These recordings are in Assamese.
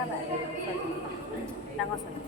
বেয়া পায় ডাঙৰ ছোৱালী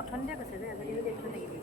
অথনিতে কৈছে যে এজনী বুলি দেখি থাকিবি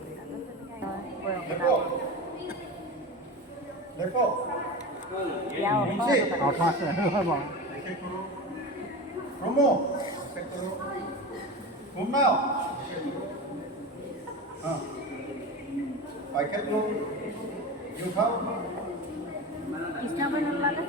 কৃষ্ণ কৰি নলালে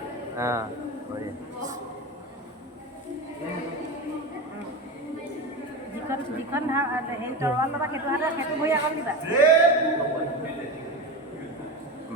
যিখন হেৰি তৰোৱাল ল'বা সেইটো হাতে সেইটো ভৰি আগত দিবা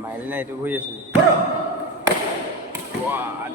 মাৰিলে নাই এইটো ভৰি আছিল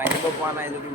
দাঙিব পৰা নাই যদি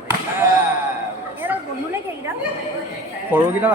সৰুকেইটা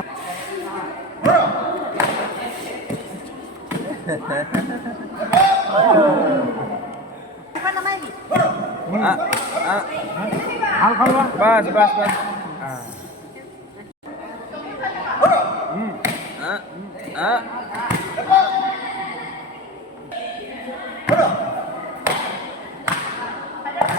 বাস বাস বাস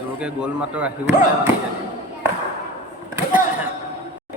জোৰকে গ'ল মাত্ৰ ৰাখিব নোৱাৰে মানে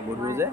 গধুৰ যে